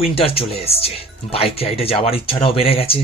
Winter চলে এসছে, bike রাইডে যাওয়ার ইচ্ছাটাও বেড়ে গেছে,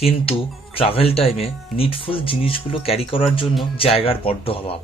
কিন্তু ট্রাভেল টাইমে নিডফুল জিনিসগুলো ক্যারি করার জন্য জায়গার বড্ড অভাব।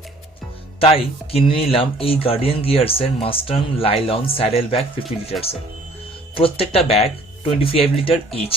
তাই কিনে নিলাম এই গার্ডিয়ান গিয়ার্সের মাস্টাং লাইলন স্যাডেল ব্যাগ 50 লিটার্সের। প্রত্যেকটা ব্যাগ 25 লিটার ইচ।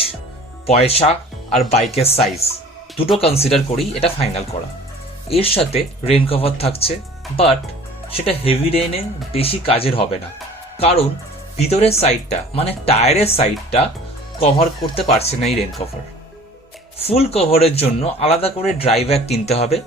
পয়সা আর বাইকের সাইজ দুটো কনসিডার করেই এটা ফাইনাল করা। এর সাথে রেন কভার থাকছে, বাট সেটা হেভি রেনে বেশি কাজের হবে না, কারণ ভিতরের সাইডটা মানে টায়ারের সাইডটা কভার করতে পারছে না এই রেন কভার। ফুল কভারের জন্য আলাদা করে ড্রাই ব্যাগ কিনতে হবে।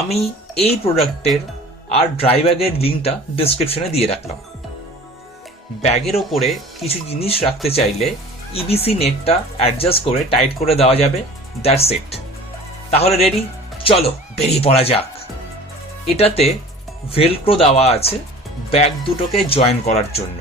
আমি এই প্রোডাক্টের আর ড্রাই ব্যাগের লিঙ্কটা ডিসক্রিপশনে দিয়ে রাখলাম। ব্যাগের ওপরে কিছু জিনিস রাখতে চাইলে ইবিসি নেটটা অ্যাডজাস্ট করে টাইট করে দেওয়া যাবে। That's it. তাহলে রেডি, চলো বেরিয়ে পড়া যাক। এটাতে ভেলক্রো দেওয়া আছে ব্যাগ দুটোকে জয়েন করার জন্য,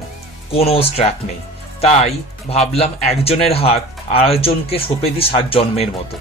কোনো স্ট্র্যাপ নেই, তাই ভাবলাম একজনের হাত আরেকজনকে সঁপে দিই 7 জন্মের মতো।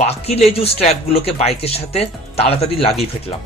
বাকি লেজু স্ট্র্যাপগুলোকে বাইকের সাথে তাড়াতাড়ি লাগিয়ে ফেললাম।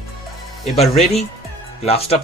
এবার রেডি, গ্লাভসটা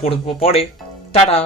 পরে টাটা।